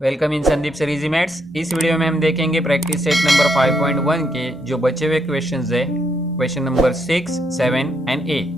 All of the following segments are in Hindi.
Welcome in Sandeep sir easy maths. इस वीडियो में हम देखेंगे प्रैक्टिस सेट नंबर 5.1 के जो बचे हुए क्वेश्चंस है, क्वेश्चन नंबर 6, 7 एंड 8।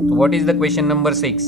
तो what is the question number 6?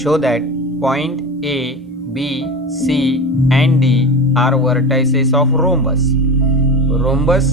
Show that point A, B, C and D are vertices of rhombus. Rhombus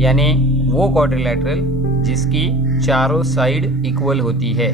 यानी वो क्वाड्रिलैटरल जिसकी चारों साइड इक्वल होती है।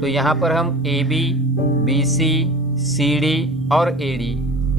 तो यहाँ पर हम AB, BC, CD और AD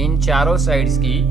इन चारों साइड्स की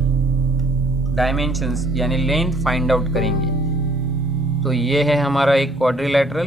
डायमेंशंस यानी लेंथ फाइंड आउट करेंगे। तो ये है हमारा एक quadrilateral,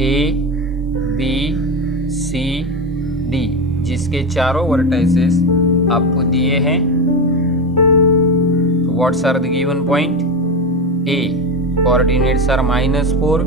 A, B, C, D जिसके चारों वर्टाइसेस आपको दिए हैं। तो what's are the given point? A coordinates are -4,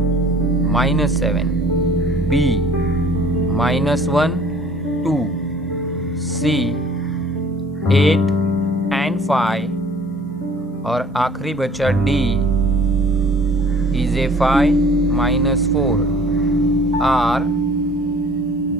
-7, B -1, 2, C 8 and 5 और आखिरी बचा D is a 5 -4 are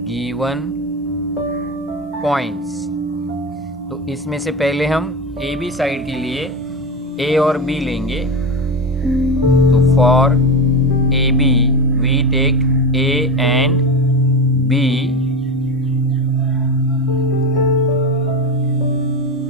given points। तो इसमें से पहले हम AB साइड के लिए A और B लेंगे। तो for AB we take A and B।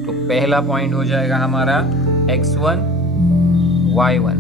तो पहला पॉइंट हो जाएगा हमारा x1, y1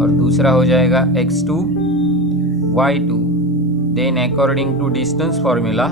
और दूसरा हो जाएगा x2, y2। Then according to distance formula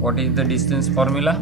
what is the distance formula?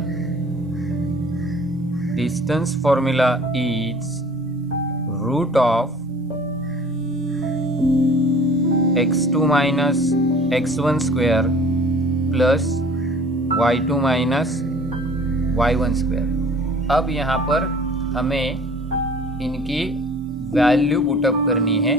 Distance formula is root of x2 minus x1 square plus y2 minus y1 square। अब यहाँ पर हमें इनकी वैल्यू पुटअप करनी है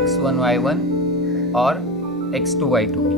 x1 y1 और x2 y2 की।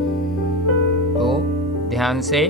तो ध्यान से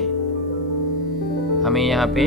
हमें यहाँ पे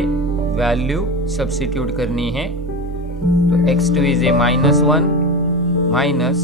वैल्यू सब्स्टिट्यूट करनी है। तो x2 is a -1 minus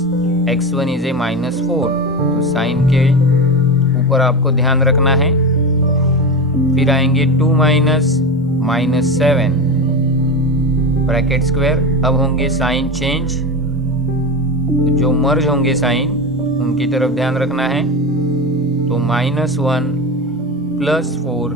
x1 is a -4। तो साइन के ऊपर आपको ध्यान रखना है। फिर आएंगे 2 -7 ब्रैकेट स्क्वायर। अब होंगे साइन चेंज, तो जो मर्ज होंगे साइन उनकी तरफ ध्यान रखना है। तो -1 +4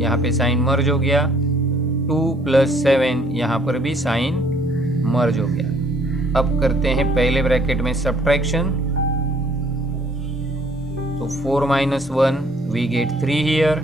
यहाँ पे साइन मर्ज हो गया, 2 + 7 यहाँ पर भी साइन मर्ज हो गया। अब करते हैं पहले ब्रैकेट में सब्ट्रैक्शन। तो 4 - 1 we get 3 here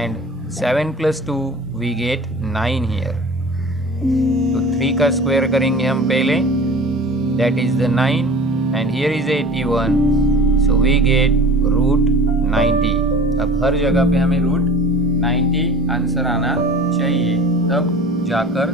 and 7 + 2 we get 9 here। तो 3 का स्क्वायर करेंगे हम पहले, that is the 9 and here is 81, so we get √90। अब हर जगह पे हमें √90 आंसर आना चाहिए, तब जाकर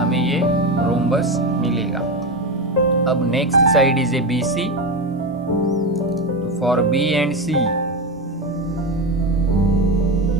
हमें ये रोम्बस मिलेगा। अब next side is a BC। तो for B and C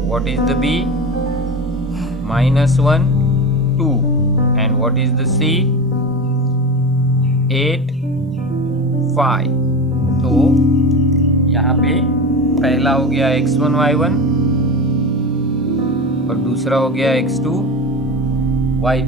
what is the B? -1, 2 and what is the C? 8, 5। तो यहाँ पे पहला हो गया x1 y1 और दूसरा हो गया x2 y2।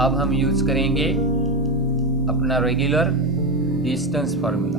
अब हम यूज करेंगे अपना रेगुलर डिस्टेंस फॉर्मूला।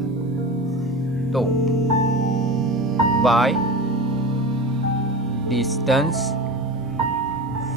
तो by distance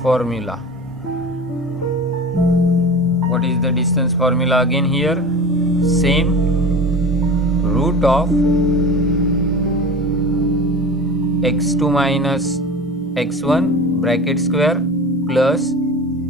formula, what is the distance formula again here? Same, root of x2 minus x1 bracket square plus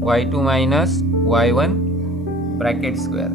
y2 minus y1 bracket square.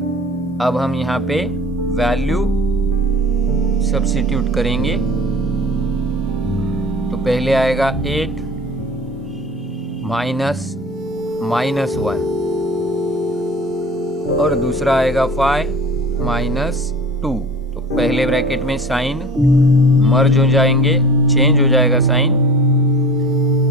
अब हम यहाँ पे वैल्यू सब्स्टिट्यूट करेंगे। तो पहले आएगा 8 -1 और दूसरा आएगा 5 -2। तो पहले ब्रैकेट में साइन मर्ज हो जाएंगे, चेंज हो जाएगा साइन।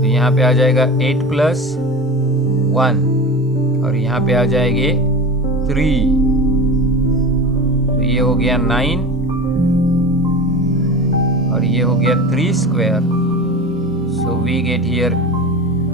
तो यहाँ पे आ जाएगा 8 + 1 और यहाँ पे आ जाएंगे 3, तो ये हो गया 9 और ये हो गया 3 square. So we get here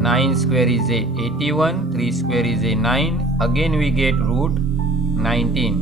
9 square is a 81, 3 square is a 9, again we get root 19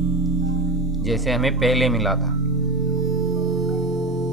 जैसे हमें पहले मिला था।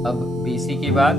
अब BC के बाद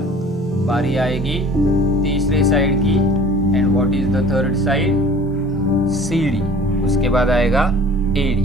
बारी आएगी तीसरे साइड की, and what is the third side? CD। उसके बाद आएगा AD।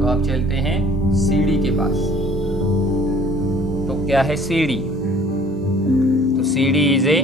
तो आप चलते हैं CD के पास। तो क्या है CD? तो CD is a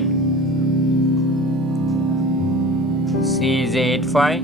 C is a 85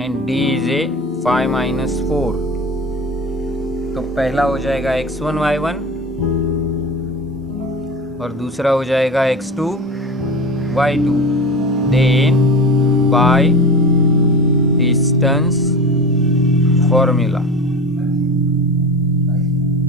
and D is a 5 minus 4। तो पहला हो जाएगा x1 y1 और दूसरा हो जाएगा x2 y2। Then by distance formula,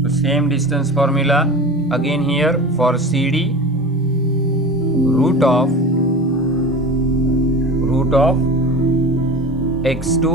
तो same distance formula again here for CD, root of x2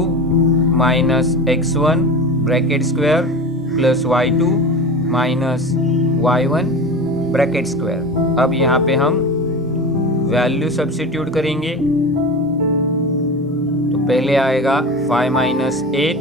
minus x1 bracket square plus y2 minus y1 bracket square. अब यहाँ पे हम वैल्यू सब्स्टिट्यूट करेंगे। तो पहले आएगा 5 माइनस 8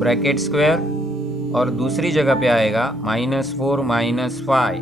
ब्रैकेट स्क्वायर और दूसरी जगह पे आएगा -4 minus 5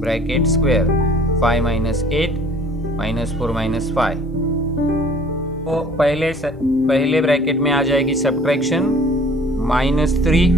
bracket square. 5 minus 8 -4 minus 5। तो पहले ब्रैकेट में आ जाएगी सब्ट्रैक्शन -3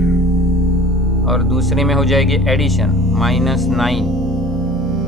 और दूसरे में हो जाएगी एडिशन -9।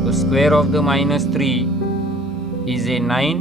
तो square of the -3 is a 9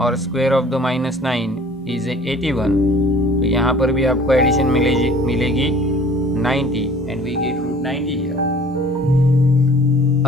और square of the -9 is a 81। तो यहाँ पर भी आपको एडिशन मिलेगी 90 and we get root 90 here.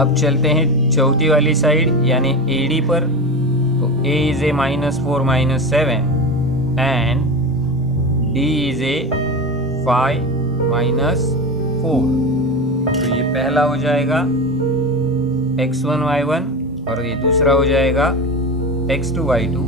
अब चलते हैं चौथी वाली साइड यानी AD पर। तो A is a -4 minus 7 and D is a 5 minus 4। तो ये पहला हो जाएगा x1 y1 और ये दूसरा हो जाएगा x2 y2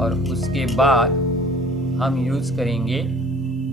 और उसके बाद हम यूज करेंगे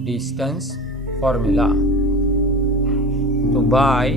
डिस्टेंस फॉर्मूला। तो by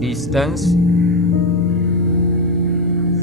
distance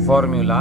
formula,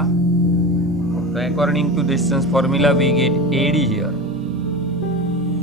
according to distance formula we get AD here।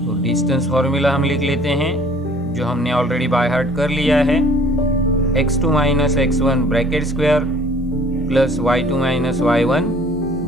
तो डिस्टेंस फॉर्मूला हम लिख लेते हैं जो हमने ऑलरेडी बाय हार्ट कर लिया है। x2 minus x1 bracket square plus y2 minus y1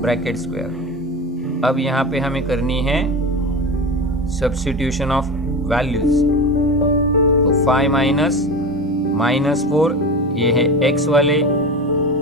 bracket square. अब यहाँ पे हमें करनी है सब्स्टिट्यूशन ऑफ वैल्यूज। तो 5 माइनस -4 ये है x वाले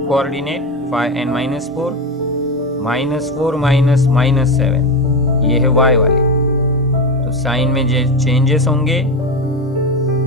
कोऑर्डिनेट 5 and -4 -4 माइनस -7 ये है y वाले। तो साइन में जो चेंजेस होंगे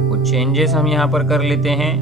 वो चेंजेस हम यहाँ पर कर लेते हैं।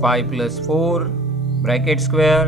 5 + 4 ब्रैकेट स्क्वायर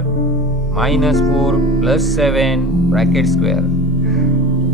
-4 + 7 ब्रैकेट स्क्वायर।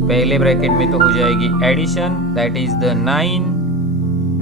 पहले ब्रैकेट में तो हो जाएगी एडिशन दैट इज द 9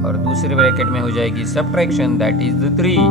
और दूसरे ब्रैकेट में हो जाएगी subtraction that is the 3।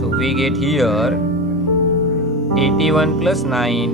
So we get here 81 + 9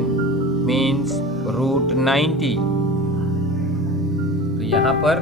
means root 90। तो यहाँ पर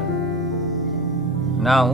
नाउ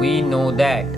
वी नो दैट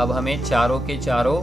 अब हमें चारों के चारों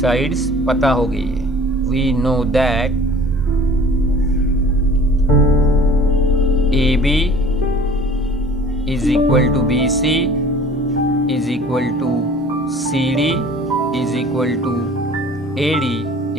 साइड्स पता हो गई है। We know that AB is equal to BC is equal to CD is equal to AD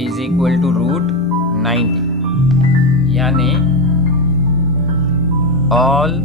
is equal to root 90। यानी all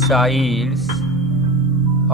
sides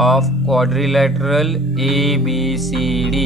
of quadrilateral ABCD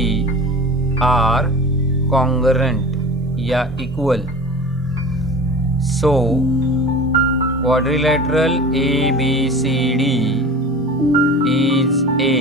are congruent या equal। So quadrilateral ABCD is a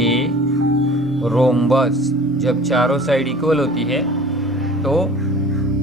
rhombus। जब चारों साइड इक्वल होती है तो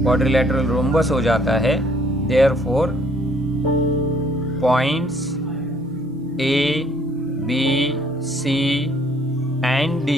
क्वाड्रिलेटरल रोम्बस हो जाता है। Therefore points A, B, C and D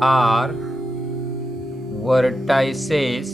are vertices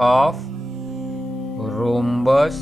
of rhombus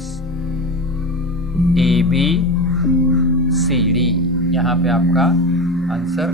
ABCD। यहाँ पे आपका आंसर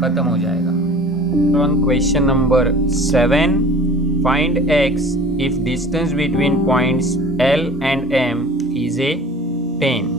खत्म हो जाएगा। On question number 7, find x if distance between points L and M is a 10.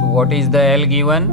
So what is the L given?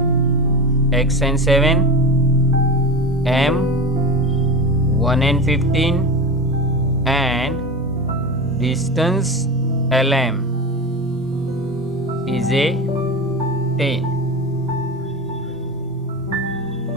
X and 7, M 1 and 15, and distance LM is a 10.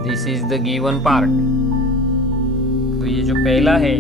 This is the given part. तो ये जो पहला है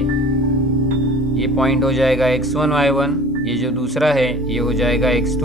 ये पॉइंट हो जाएगा x1 y1, ये जो दूसरा है ये हो जाएगा x2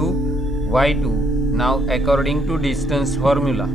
y2। Now according to distance formula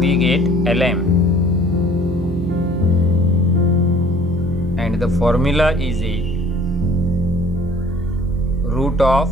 we get LM and the formula is a root of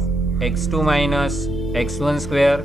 x2 minus x1 square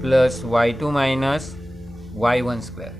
plus y2 minus y1 square.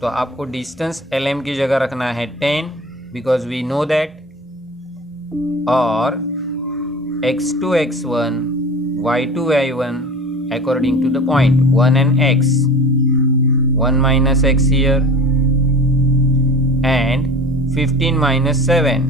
तो आपको डिस्टेंस LM की जगह रखना है 10 बिकॉज वी नो दैट, और x2 x1 y2 y1 according to the point 1 and x, 1 minus x here and 15 minus 7।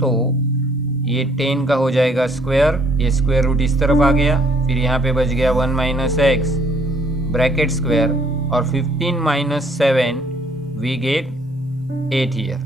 तो ये 10 का हो जाएगा स्क्वायर, ये स्क्वायर रूट इस तरफ आ गया, फिर यहाँ पे बच गया 1 minus x ब्रैकेट स्क्वायर, और 15 minus 7 वी गेट 8 हियर।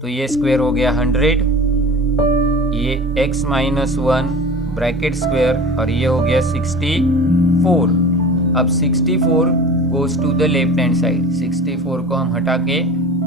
तो ये स्क्वायर हो गया 100, ये x minus 1 ब्रैकेट स्क्वायर, और ये हो गया 64। अब 64 goes to the left hand side, 64 को हम हटा के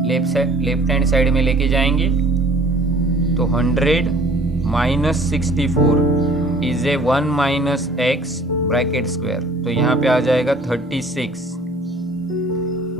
लेफ्ट हैंड साइड में लेके जाएंगे। तो 100 minus 64 is a 1 minus x bracket square. तो यहाँ पे आ जाएगा 36,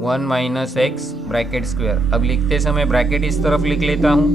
1 माइनस x ब्रैकेट स्क्वायर। अब लिखते समय ब्रैकेट इस तरफ लिख लेता हूँ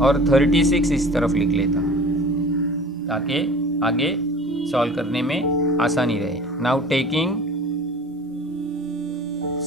और 36 इस तरफ लिख लेता हूँ ताकि आगे सॉल्व करने में आसानी रहे। नाउ टेकिंग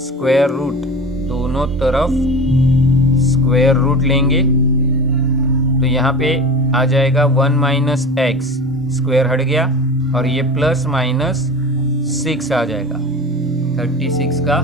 स्क्वायर रूट, दोनों तरफ स्क्वायर रूट लेंगे। तो यहाँ पे आ जाएगा 1 माइनस एक्स, स्क्वायर हट गया, और ये प्लस माइनस 6 आ जाएगा। 36 का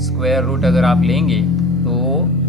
स्क्वायर रूट अगर आप लेंगे तो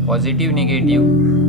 पॉजिटिव निगेटिव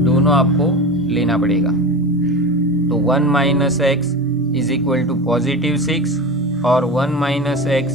दोनों आपको लेना पड़ेगा। तो 1 minus X is equal to positive 6 और 1 minus X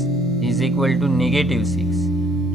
is equal to negative 6।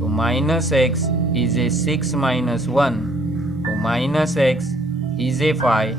तो minus X is a 6 minus 1, तो minus X is a 5,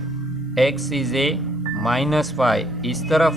x is a minus 5 इस तरफ,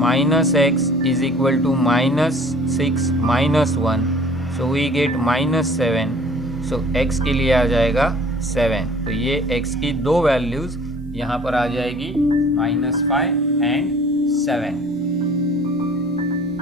minus X is equal to minus 6 minus 1, so we get minus 7। सो x के लिए आ जाएगा 7। तो ये x की दो वैल्यूज यहाँ पर आ जाएगी, माइनस 5 एंड 7।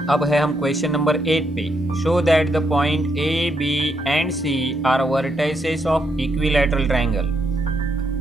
अब है हम क्वेश्चन नंबर 8 पे। Show that the point A, B and C are vertices of equilateral triangle.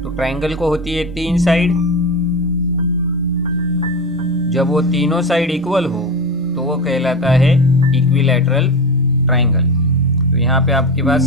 तो ट्रायंगल को होती है 3 साइड, जब वो तीनों साइड इक्वल हो तो वो कहलाता है इक्विलैटरल ट्रायंगल। तो यहाँ पे आपके पास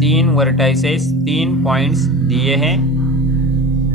3 वर्टिसेस, 3 पॉइंट्स दिए हैं।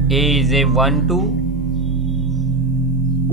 A is a 1 2,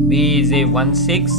B is a 1 6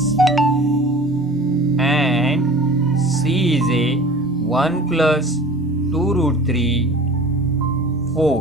and C is a 1 plus 2 root 3 4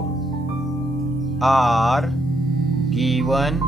are given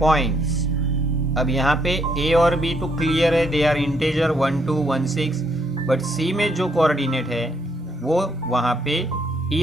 points। अब यहाँ पे A और B तो क्लियर है, they are integer 1 2 1 6, but C में जो कोऑर्डिनेट है वो वहाँ पे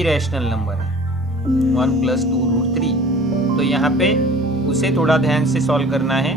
इरेशनल नंबर है 1 plus 2 root 3। तो यहाँ पे उसे थोड़ा ध्यान से सॉल्व करना है,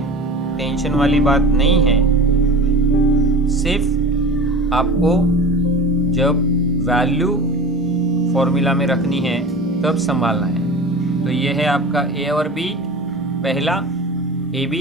टेंशन वाली बात नहीं है। सिर्फ आपको जब वैल्यू फॉर्मूला में रखनी है तब संभालना है। तो ये है आपका A और B, पहला AB,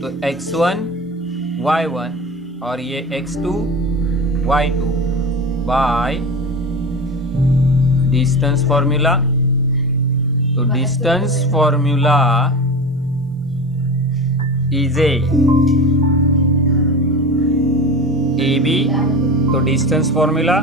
तो x1 y1 और ये x2 y2 by distance formula. तो distance formula is A B. तो distance formula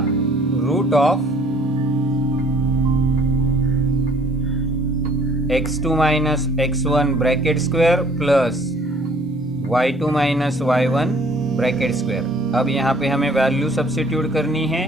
root of x2 minus x1 bracket square plus y2 minus y1 bracket square. अब यहाँ पे हमें वैल्यू सब्स्टिट्यूट करनी है।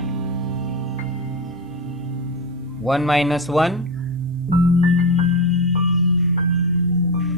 1 minus 1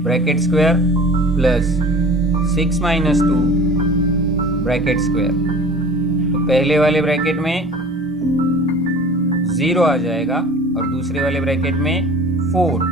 bracket square plus 6 minus 2 bracket square. तो पहले वाले ब्रैकेट में 0 आ जाएगा और दूसरे वाले ब्रैकेट में 4।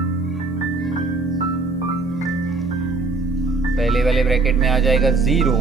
पहले वाले ब्रैकेट में आ जाएगा 0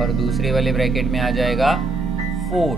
और दूसरे वाले ब्रैकेट में आ जाएगा 4।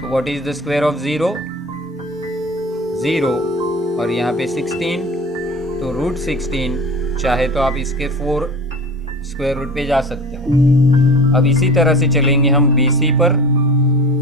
तो what is the square of 0? 0 और यहाँ पे 16, तो रूट 16। चाहे तो आप इसके 4 स्क्वायर रूट पे जा सकते हो। अब इसी तरह से चलेंगे हम BC पर।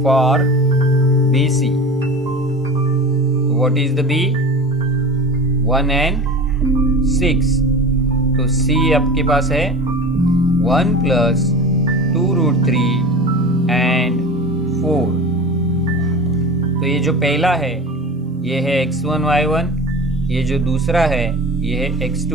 For BC, what is the B? 1 and 6। तो C आपके पास है 1 प्लस 2 रूट 3 एंड 4। तो ये जो पहला है ये है x1 y1, ये जो दूसरा है ये है x2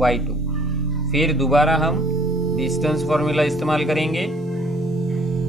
y2। फिर दोबारा हम डिस्टेंस फॉर्मूला इस्तेमाल करेंगे।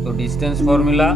तो distance formula,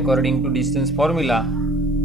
according to distance formula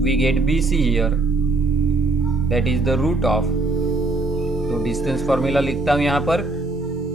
we get BC here, that is the root of. तो डिस्टेंस फॉर्मूला लिखता हूं यहाँ पर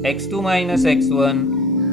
x2 minus x1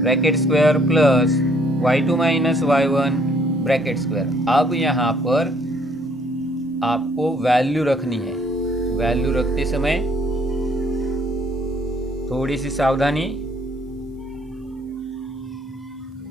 bracket square plus y2 minus y1 bracket square. अब यहाँ पर आपको वैल्यू रखनी है। वैल्यू रखते समय थोड़ी सी सावधानी।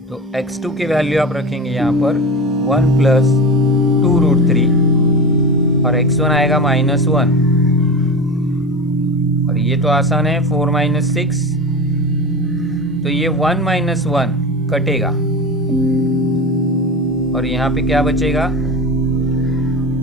तो x2 की वैल्यू आप रखेंगे यहाँ पर 1 प्लस 2 रूट 3 और x1 आएगा -1। और ये तो आसान है, 4 माइनस 6। तो ये 1 माइनस 1 कटेगा और यहाँ पे क्या बचेगा?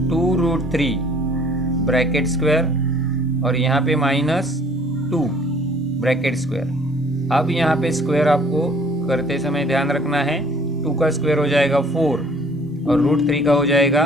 2 रूट 3 ब्रैकेट स्क्वायर और यहाँ पे -2 ब्रैकेट स्क्वायर। अब यहाँ पे स्क्वायर आपको करते समय ध्यान रखना है, 2 का स्क्वायर हो जाएगा 4 और रूट 3 का हो जाएगा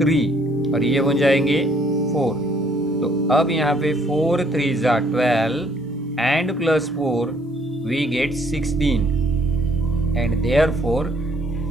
3 और ये हो जाएंगे 4। तो अब यहाँ पे 4 3 ज़ा 12 and plus 4 we get 16 and therefore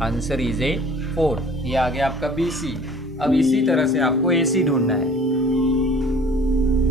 answer is a 4। ये आ गया आपका BC। अब इसी तरह से आपको AC ढूंढना है।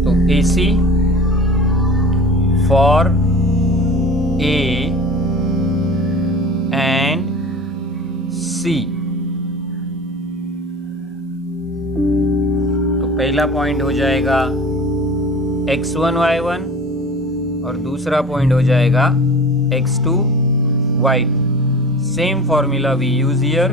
तो AC for A and C। तो पहला पॉइंट हो जाएगा x1 y1 और दूसरा पॉइंट हो जाएगा x2 y2। Same formula we use here,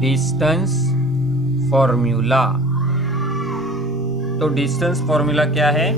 distance formula. तो डिस्टेंस फॉर्मूला क्या है?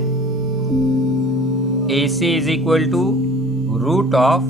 AC is equal to root of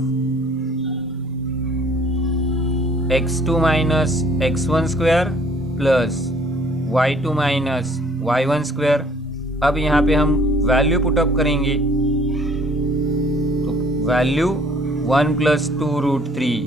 x2 minus x1 square plus y2 minus y1 square. अब यहाँ पे हम वैल्यू पुटअप करेंगे। तो वैल्यू 1 प्लस 2 रूट 3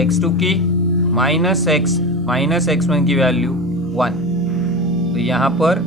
x2 की माइनस x1 की वैल्यू 1। तो यहाँ पर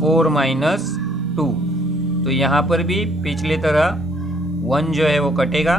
4 माइनस 2। तो यहाँ पर भी पिछले तरह 1 जो है वो कटेगा,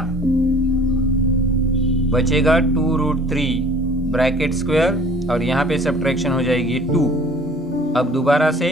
बचेगा 2 रूट 3 ब्रैकेट स्क्वायर और यहाँ पे सब्ट्रैक्शन हो जाएगी 2। अब दोबारा से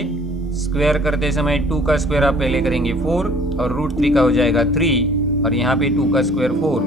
स्क्वायर करते समय 2 का स्क्वायर आप पहले करेंगे 4 और रूट 3 का हो जाएगा 3 और यहाँ पे 2 का स्क्वायर 4।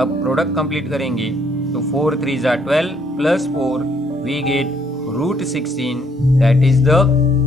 अब प्रोडक्ट कंप्लीट करेंगे तो 4 3 ज़ा 12 plus 4 we get root 16, that is the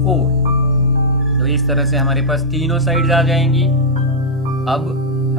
4। तो इस तरह से हमारे पास तीनों साइड्स आ जाएंगी। अब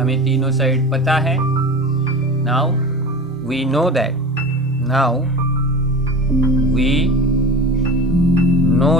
हमें तीनों साइड पता है। नाउ वी नो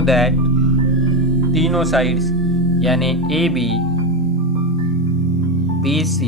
दैट तीनों साइड्स यानी AB, BC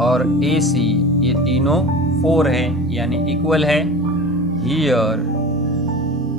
और AC ये तीनों 4 है यानी इक्वल है। Here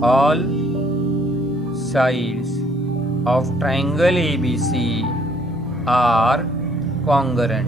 all sides of triangle ABC are congruent,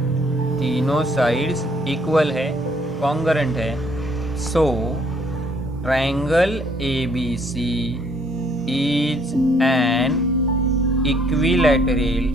तीनों साइड्स इक्वल है, कॉन्ग्रुएंट है। So triangle ABC is an equilateral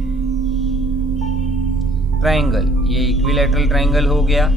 triangle, ये इक्विलैटरल ट्राइंगल हो गया।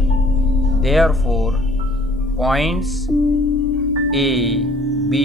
Therefore points A, B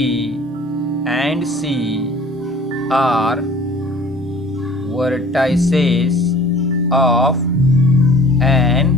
and C are vertices of an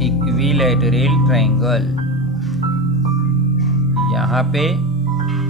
equilateral triangle। यहाँ पे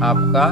आपका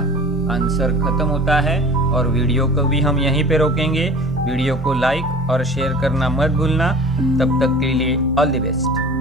आंसर खत्म होता है और वीडियो को भी हम यहीं पे रोकेंगे। वीडियो को लाइक और शेयर करना मत भूलना। तब तक के लिए ऑल द बेस्ट।